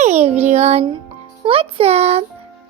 Hi everyone, WhatsApp.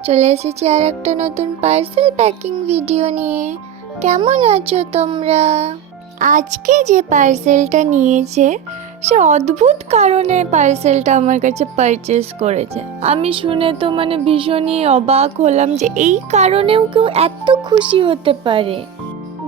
চলে এসেছি আর একটা নতুন পার্সেল প্যাকিং ভিডিও নিয়ে। কেমন আছো তোমরা? আজকে যে পার্সেলটা নিয়েছে সে অদ্ভুত কারণে পার্সেলটা আমার কাছে পারচেস করেছে। আমি শুনে তো ভীষণই অবাক হলাম যে এই কারণেও কেউ এত খুশি হতে পারে।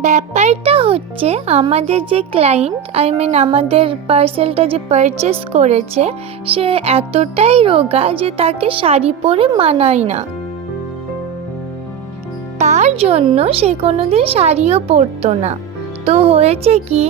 ব্যাপারটা হচ্ছে, আমাদের যে ক্লায়েন্ট আমাদের পার্সেলটা যে পারচেস করেছে সে এতটাই রোগা যে তাকে শাড়ি পরে মানায় না। তার জন্য সে কোনোদিন শাড়িও পরতো না। তো হয়েছে কি,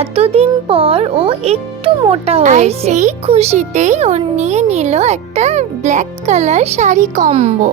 এতদিন পর ও একটু মোটা হয়েছে। সেই খুশিতেই ও নিয়ে নিল একটা black colour sari combo.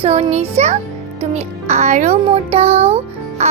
So Nisha, তুমি আরও মোটা হও,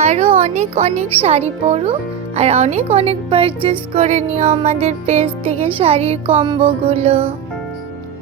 আরও অনেক অনেক শাড়ি পরো, আর অনেক অনেক পারচেস করে নিও আমাদের পেজ থেকে শাড়ির কম্বোগুলো।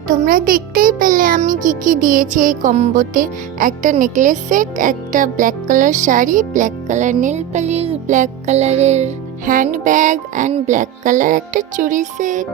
তোমরা দেখতেই পেলে আমি কি কি দিয়েছি এই কম্বোতে। একটা নেকলেস সেট, একটা black colour sari, black colour nail polish, black কালারের hand bag and black colour একটা চুড়ি সেট,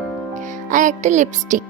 আর একটা লিপস্টিক।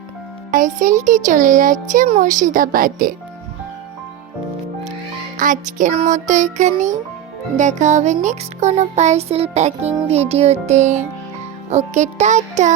পার্সেলটি চলে যাচ্ছে মুর্শিদাবাদে। আজকের মতো এখানেই, দেখা হবে নেক্সট কোনো পার্সেল প্যাকিং ভিডিওতে। ওকে, টাটা।